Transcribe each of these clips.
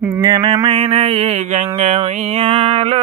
ఘనమైన ఈ గంగ ఉయ్యాలో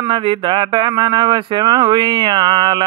నది దాట మన వశమ ఉయ్యాల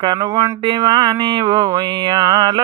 కనుగొంటివా నీవు ఉయ్యాల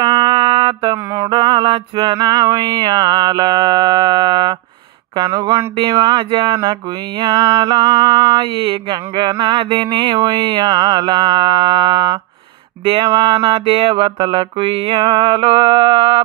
తమ్ముడా లక్ష్మణ ఉయ్యాల కనుగొంటివా జనకుయ్యాల ఈ గంగ నదిని ఉయ్యాల దేవాన దేవతలకు ఉయ్యాలో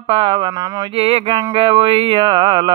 పావనము ఈ గంగ ఉయ్యాల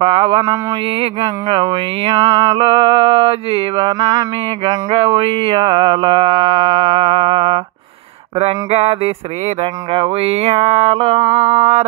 పావనము ఈ గంగ ఉయ్యాలో జీవనమి గంగ ఉయ్యాల రంగాది శ్రీరంగ ఉయ్యాలో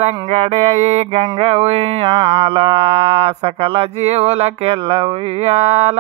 రంగడే ఈ గంగ ఉయ్యాల సకల జీవులకెల్ల ఉయ్యాల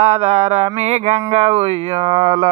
ఆధారమి గంగ ఉయ్యాల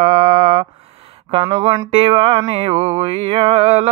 కనుగొంటివా నీవు ఉయ్యాల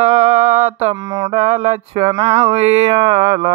తమ్ముడా లక్ష్మణ ఉయ్యాల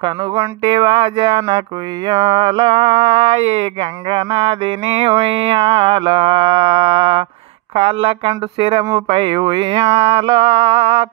కనుగొంటివా జనకు ఉయ్యాల ఈ గంగ నదిని ఉయ్యాల కాళ్ళకంటు శిరముపై ఉయ్యాల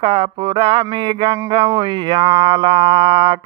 కాపురమి గంగ ఉయ్యాల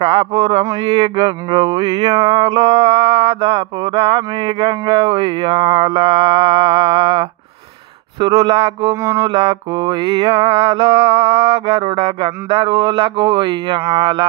కాపురము ఈ గంగ ఉయ్యాల దాపురమి గంగ ఉయ్యాల సురులకు మునులకు ఉయ్యాలో గరుడ గంధర్వులకు ఉయ్యాల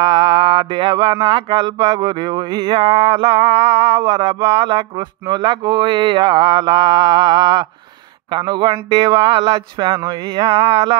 దేవన కల్పగురి ఉయ్యాల వరబాల కృష్ణులకు ఉయ్యాల కనుగొంటివా లక్ష్మణ ఉయ్యాల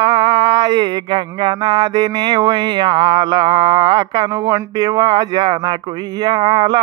ఈ గంగ నదిని ఉయ్యాల కనుగొంటివా జనకు ఉయ్యాల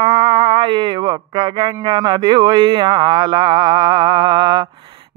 ఈ ఒక్క గంగ నది ఉయ్యాల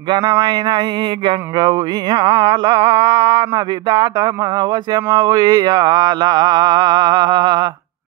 ఘనమైన ఈ గంగ ఉయ్యాల నది దాట మన వశమ ఉయ్యాల